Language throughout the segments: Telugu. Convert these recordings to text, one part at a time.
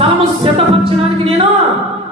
స్థలము సిద్ధపరచడానికి నేను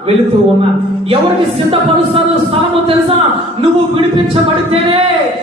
వెళుతూ ఉన్నా. ఎవరికి సిద్ధపరుస్తారో స్థలము తెలుసా? నువ్వు విడిపించబడితేనే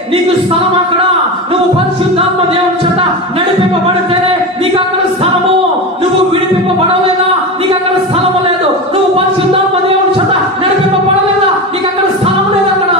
నీకు స్థలం అక్కడ. నువ్వు పరిశుద్ధాత్మ దేవుని చేత నడిపింపబడితేనే నీకు అక్కడ స్థలము. నువ్వు విడిపింపబడలేదా నీకు అక్కడ స్థలము లేదు. నువ్వు పరిశుద్ధాత్మ దేవుని చేత నడిపింపబడలేదా నీకు అక్కడ స్థలం లేదు. అక్కడ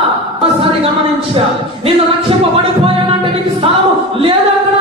ఒకసారి గమనించాలి. నేను రక్షింపబడిపోయానంటే నీకు స్థలము లేదు అక్కడ.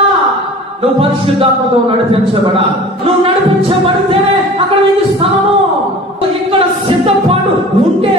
నువ్వు పరిశుద్ధాత్మతో నడిపించబడాలి. నువ్వు నడిపించబడితేనే అక్కడ నీకు స్థలము. ఇక్కడ సిద్ధపాటు ఉంటే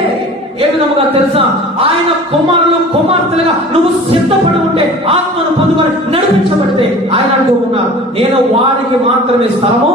ఏ విధముగా తెలుసా? ఆయన కుమారులు కుమార్తెలుగా నువ్వు సిద్ధపడి ఉంటే, ఆత్మను పొందుకొని నడిపించబడితే ఆయన అంటూ ఉన్నారు, నేను వారికి మాత్రమే స్థలము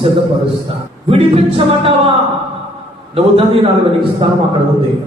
సిద్ధపరుస్తా. విడిపించబడ్డావా? నువ్వు ధన్యురాలుగా, నీకు స్థలం అక్కడ ఉంది.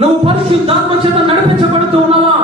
నువ్వు పరిశుద్ధాత్మ చేత నడిపించబడుతూ ఉన్నావా?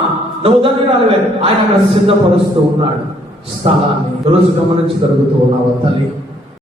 నువ్వు ధన్యురాలుగా, ఆయన అక్కడ సిద్ధపరుస్తూ ఉన్నాడు స్థలాన్ని. రోజు గమనించగలుగుతూ ఉన్నావా తల్లి?